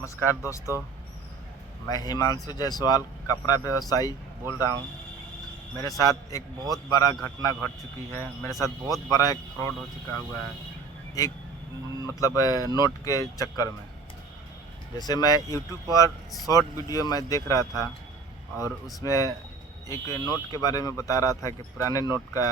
नमस्कार दोस्तों, मैं हिमांशु जायसवाल कपड़ा व्यवसायी बोल रहा हूँ। मेरे साथ एक बहुत बड़ा घटना घट चुकी है। मेरे साथ बहुत बड़ा एक फ्रॉड हो चुका हुआ है एक नोट के चक्कर में। जैसे मैं यूट्यूब पर शॉर्ट वीडियो में देख रहा था और उसमें एक नोट के बारे में बता रहा था कि पुराने नोट का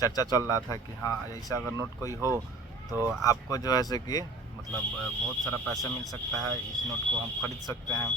चर्चा चल रहा था कि हाँ, ऐसा अगर नोट कोई हो तो आपको जो है से कि बहुत सारा पैसा मिल सकता है, इस नोट को हम खरीद सकते हैं।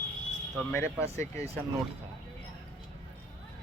तो मेरे पास एक ऐसा नोट था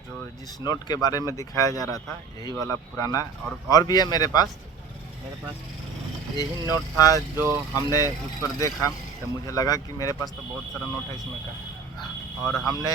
जो जिस नोट के बारे में दिखाया जा रहा था, यही वाला पुराना और भी है मेरे पास यही नोट था जो हमने उस पर देखा। तो मुझे लगा कि मेरे पास तो बहुत सारा नोट है इसमें का, और हमने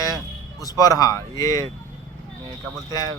उस पर ये क्या बोलते हैं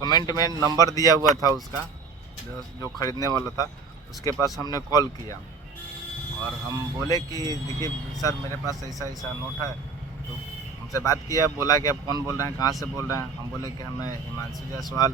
कमेंट में नंबर दिया हुआ था उसका, जो ख़रीदने वाला था उसके पास हमने कॉल किया और हम बोले कि देखिए सर, मेरे पास ऐसा ऐसा नोट है। तो हमसे बात किया, बोला कि आप कौन बोल रहे हैं, कहाँ से बोल रहे हैं। हम बोले कि मैं हिमांशु जायसवाल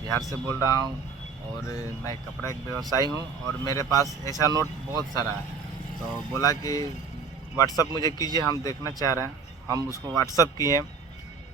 बिहार से बोल रहा हूँ और मैं कपड़ा एक व्यवसायी हूँ और मेरे पास ऐसा नोट बहुत सारा है। तो बोला कि व्हाट्सअप मुझे कीजिए, हम देखना चाह रहे हैं। हम उसको व्हाट्सअप किए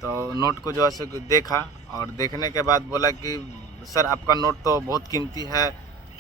तो नोट को जो है सो देखा और देखने के बाद बोला कि सर, आपका नोट तो बहुत कीमती है,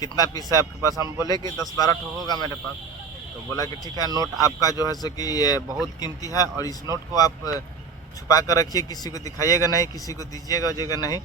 कितना पीस है आपके पास। हम बोले कि 10-12 ठो होगा मेरे पास। तो बोला कि ठीक है, नोट आपका जो है सो कि ये बहुत कीमती है और इस नोट को आप छुपा कर रखिए, किसी को दिखाइएगा नहीं, किसी को दीजिएगा नहीं,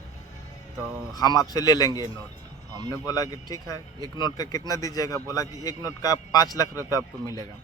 तो हम आपसे ले लेंगे ये नोट। हमने बोला कि ठीक है, एक नोट का कितना दीजिएगा। बोला कि एक नोट का 5 लाख रुपये आपको मिलेगा।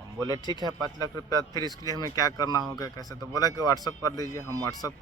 हम बोले ठीक है, 5 लाख रुपया, फिर इसके लिए हमें क्या करना होगा, कैसे। तो बोला कि व्हाट्सअप कर दीजिए। हम व्हाट्सअप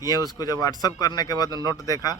किए उसको। जब व्हाट्सअप करने के बाद नोट देखा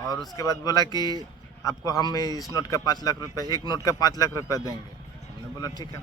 और उसके बाद बोला कि आपको हम इस नोट का 5 लाख रुपये, एक नोट का 5 लाख रुपये देंगे। हमने बोला ठीक है।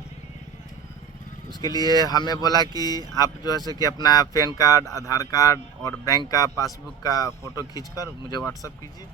उसके लिए हमें बोला कि आप जो है सो कि अपना पैन कार्ड, आधार कार्ड और बैंक का पासबुक का फ़ोटो खींचकर मुझे व्हाट्सअप कीजिए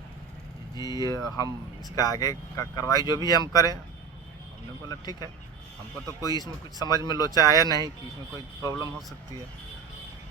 जी, हम इसका आगे का कार्रवाई जो भी हम करें। हमने बोला ठीक है। हमको तो कोई इसमें कुछ समझ में लोचा आया नहीं कि इसमें कोई प्रॉब्लम हो सकती है।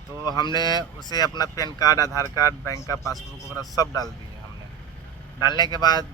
तो हमने उसे अपना पैन कार्ड, आधार कार्ड, बैंक का पासबुक वगैरह सब डाल दिए हमने। डालने के बाद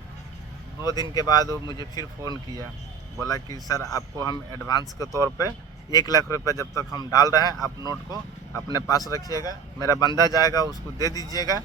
2 दिन के बाद वो मुझे फिर फ़ोन किया, बोला कि सर, आपको हम एडवांस के तौर पे 1 लाख रुपये जब तक हम डाल रहे हैं, आप नोट को अपने पास रखिएगा, मेरा बंदा जाएगा उसको दे दीजिएगा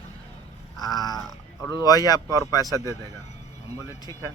और वही आपको और पैसा दे देगा। हम बोले ठीक है।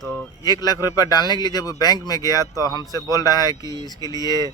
तो 1 लाख रुपये डालने के लिए जब वो बैंक में गया तो हमसे बोल रहा है कि इसके लिए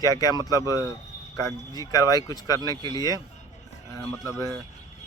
क्या क्या कागजी कार्रवाई कुछ करने के लिए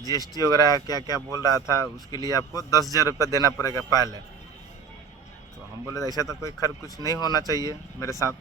जीएसटी वगैरह क्या क्या बोल रहा था, उसके लिए आपको 10,000 रुपये देना पड़ेगा पहले। तो हम बोले ऐसा तो कोई खर्च कुछ नहीं होना चाहिए मेरे साथ।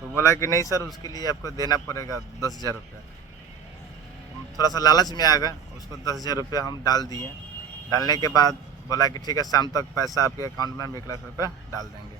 तो बोला कि नहीं सर, उसके लिए आपको देना पड़ेगा 10,000 रुपये। हम थोड़ा सा लालच में आ गए, उसको 10,000 रुपये हम डाल दिए। डालने के बाद बोला कि ठीक है, शाम तक पैसा आपके अकाउंट में हम 1 लाख रुपये डाल देंगे।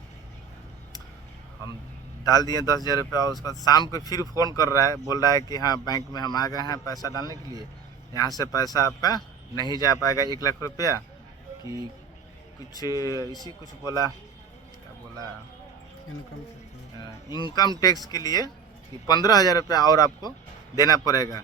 हम डाल दिए 10,000 रुपये और उसके बाद शाम को फिर फ़ोन कर रहा है, बोल रहा है कि हाँ, बैंक में हम आ गए हैं पैसा डालने के लिए, यहाँ से पैसा आपका नहीं जा पाएगा 1 लाख रुपया, कि कुछ बोला, क्या बोला, इनकम टैक्स के लिए कि 15,000 रुपया और आपको देना पड़ेगा।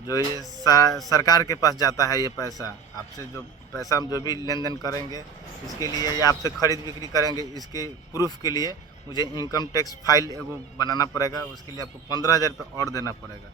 जो ये सरकार के पास जाता है ये पैसा, आपसे जो पैसा हम जो भी लेन देन करेंगे इसके लिए या आपसे ख़रीद बिक्री करेंगे, इसके प्रूफ के लिए मुझे इनकम टैक्स फाइल एगो बनाना पड़ेगा, उसके लिए आपको 15,000 रुपये और देना पड़ेगा।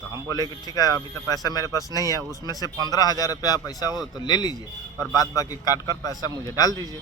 तो हम बोले कि ठीक है, अभी तो पैसा मेरे पास नहीं है, उसमें से 15,000 रुपया पैसा हो तो ले लीजिए और बाद बाकी काट कर पैसा मुझे डाल दीजिए।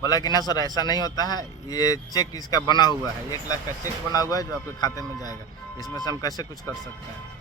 बोला कि ना सर, ऐसा नहीं होता है, ये चेक इसका बना हुआ है, 1 लाख का चेक बना हुआ है जो आपके खाते में जाएगा, इसमें से हम कैसे कुछ कर सकते हैं।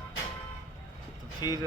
तो फिर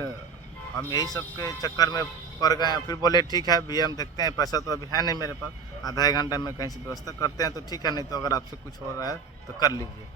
हम यही सब के चक्कर में पड़ गए। फिर बोले ठीक है भैया, हम देखते हैं, पैसा तो अभी है नहीं मेरे पास, आधा 1 घंटा में कहीं से व्यवस्था करते हैं तो ठीक है, नहीं तो अगर आपसे कुछ हो रहा है तो कर लीजिए।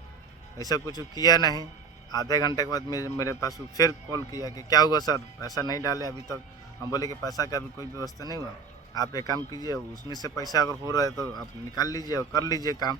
ऐसा कुछ किया नहीं। आधे घंटे के बाद मेरे पास फिर कॉल किया कि क्या हुआ सर, पैसा नहीं डाले अभी तक। हम बोले कि पैसा का अभी कोई व्यवस्था नहीं हुआ, आप एक काम कीजिए, उसमें से पैसा अगर हो रहा है तो आप निकाल लीजिए और कर लीजिए काम।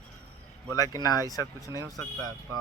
बोला कि ना, ऐसा कुछ नहीं हो सकता। तो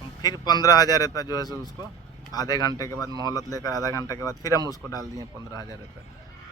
हम फिर 15,000 रुपये जो है सो उसको आधे घंटे के बाद मोहलत लेकर आधा घंटे के बाद फिर हम उसको डाल दिए 15,000 रुपये।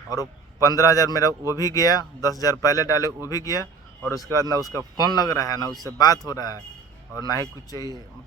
और वो 15,000 मेरा वो भी गया, 10,000 पहले डाले वो भी गया, और उसके बाद ना उसका फ़ोन लग रहा है, ना उससे बात हो रहा है, और ना ही कुछ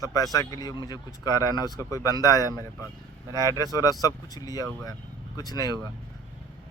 पैसा के लिए मुझे कुछ कह रहा है, ना उसका कोई बंदा आया मेरे पास। मेरा एड्रेस वगैरह सब कुछ लिया हुआ है, कुछ नहीं हुआ।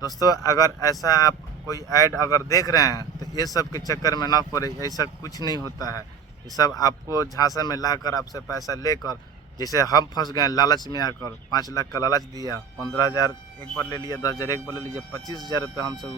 दोस्तों अगर ऐसा आप कोई ऐड अगर देख रहे हैं तो ये सब के चक्कर में ना पड़े, ऐसा कुछ नहीं होता है। ये सब आपको झांसा में लाकर आपसे पैसा लेकर, जैसे हम फंस गए लालच में आकर, 5 लाख का लालच दिया, 15,000 एक बार ले लिया, 10,000 एक बार ले लिया, 25,000 रुपये हमसे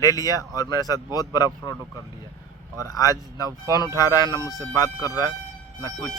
ले लिया और मेरे साथ बहुत बड़ा फ्रॉड कर लिया। और आज ना फ़ोन उठा रहा है, ना मुझसे बात कर रहा है, ना कुछ।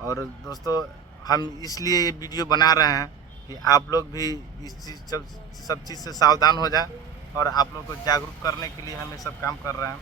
और दोस्तों हम इसलिए ये वीडियो बना रहे हैं कि आप लोग भी इस चीज़ सब चीज़ से सावधान हो जाए और आप लोग को जागरूक करने के लिए हम ये सब काम कर रहे हैं।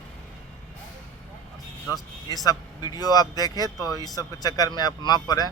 दोस्त ये सब वीडियो आप देखें तो इस सब के चक्कर में आप ना पड़ें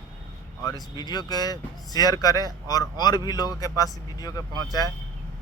और इस वीडियो के शेयर करें और भी लोगों के पास वीडियो के पहुँचाएँ,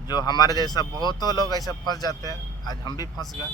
जो हमारे जैसा बहुतों लोग ऐसा फंस जाते हैं। आज हम भी फंस गए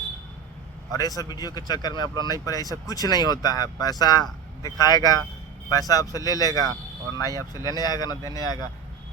और ये सब वीडियो के चक्कर में आप लोग नहीं पड़े। ऐसा कुछ नहीं होता है, पैसा दिखाएगा, पैसा आपसे ले लेगा और ना ही आपसे लेने आएगा ना देने आएगा।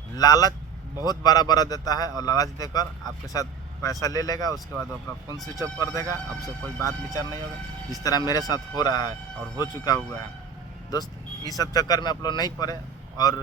लालच बहुत बड़ा देता है और लालच देकर आपके साथ पैसा ले लेगा, उसके बाद वो अपना फ़ोन स्विच ऑफ कर देगा, आपसे कोई बात विचार नहीं होगा, जिस तरह मेरे साथ हो रहा है और हो चुका हुआ है। दोस्त इस सब चक्कर में आप लोग नहीं पड़े और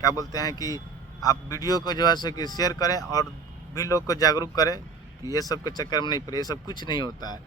क्या बोलते हैं कि आप वीडियो को जो है सो कि शेयर करें और भी लोग को जागरूक करें कि ये सब के चक्कर में नहीं पड़े, ये सब कुछ नहीं होता है।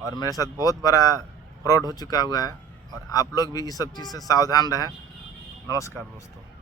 और मेरे साथ बहुत बड़ा फ्रॉड हो चुका हुआ है और आप लोग भी इस सब चीज़ से सावधान रहें। नमस्कार दोस्तों।